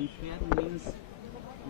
Unfair means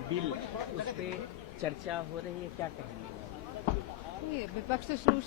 bill उस पे चर्चा हो रही है, क्या कहेंगे? ये विपक्ष तो शुरू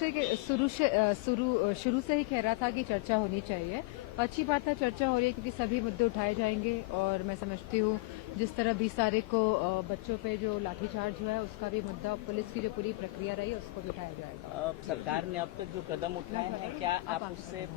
से ही कह रहा था कि चर्चा होनी चाहिए। अच्छी बात है, चर्चा हो रही है क्योंकि सभी मुद्दे उठाए जाएंगे और मैं समझती हूँ जिस तरह 20 तारीख को बच्चों पे जो लाठीचार्ज हुआ है उसका भी मुद्दा, पुलिस की जो पूरी प्रक्रिया रही है उसको भी उठाया जाएगा। सरकार ने अब तक जो कदम उठाए हैं, क्या आप उससे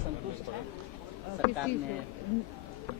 संतुष्ट हैं? सरकार ने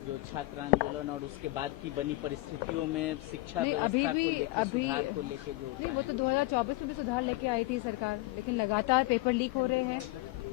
जो छात्र आंदोलन और उसके बाद की बनी परिस्थितियों में शिक्षा नहीं, अभी सुधार को लेके जो नहीं, वो तो 2024 में भी सुधार लेके आई थी सरकार, लेकिन लगातार पेपर लीक हो रहे हैं।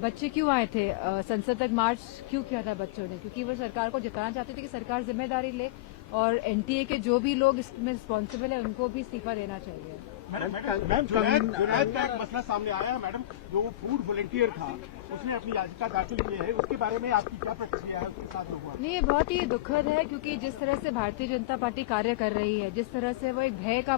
बच्चे क्यों आए थे संसद तक मार्च क्यों किया था बच्चों ने? क्योंकि वो सरकार को जिताना चाहते थे कि सरकार जिम्मेदारी ले और एनटीए के जो भी लोग इसमें रिस्पॉन्सिबल है उनको भी इस्तीफा देना चाहिए। मैडम जुनैद का एक मसला सामने आया है मैडम, जो फूड वॉलंटियर था उसने अपनी याचिका दाखिल की है, उसके बारे में आपकी क्या प्रतिक्रिया है? उसके साथ हुआ नहीं, ये बहुत ही दुखद है क्योंकि जिस तरह से भारतीय जनता पार्टी कार्य कर रही है, जिस तरह से वो एक भय का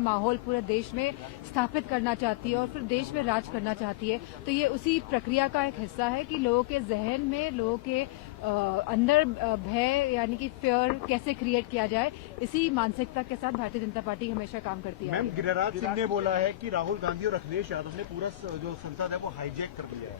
माहौल पूरे देश में स्थापित करना चाहती है और फिर देश में राज करना चाहती है, तो ये उसी प्रक्रिया का एक हिस्सा है कि लोगों के जहन में, लोगों के अंदर भय यानी कि फियर कैसे क्रिएट किया जाए, इसी मानसिकता के साथ भारतीय जनता पार्टी हमेशा काम करती है। मैम, गिरिराज सिंह ने बोला है कि राहुल गांधी और अखिलेश यादव ने पूरा जो संसद है वो हाईजैक कर लिया है,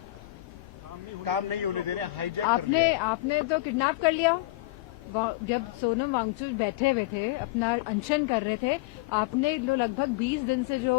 काम नहीं होने दे रहे, हाईजैक कर लिया है। आपने तो किडनैप कर लिया। जब सोनम वांगचुक बैठे हुए थे, अपना अनशन कर रहे थे, आपने लगभग 20 दिन से जो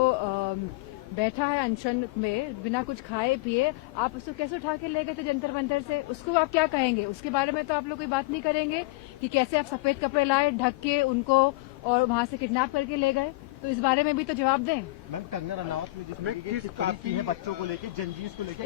बैठा है अनशन में बिना कुछ खाए पिए, आप उसको कैसे उठा के ले गए थे जंतर मंतर से? उसको आप क्या कहेंगे? उसके बारे में तो आप लोग कोई बात नहीं करेंगे कि कैसे आप सफेद कपड़े लाए, ढक के उनको और वहां से किडनैप करके ले गए? तो इस बारे में भी तो जवाब दें। मैम, कंगना रनावत ने जिसमें किस काफी है बच्चों को लेके, जंजीस को लेके,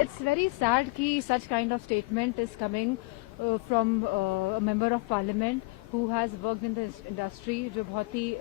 इट्स वेरी सैड कि such kind of statement is coming from a member of parliament who has worked in the industry, जो बहुत ही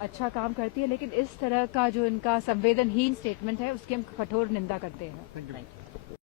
अच्छा काम करती है, लेकिन इस तरह का जो इनका संवेदनहीन स्टेटमेंट है उसकी हम कठोर निंदा करते हैं। Thank you.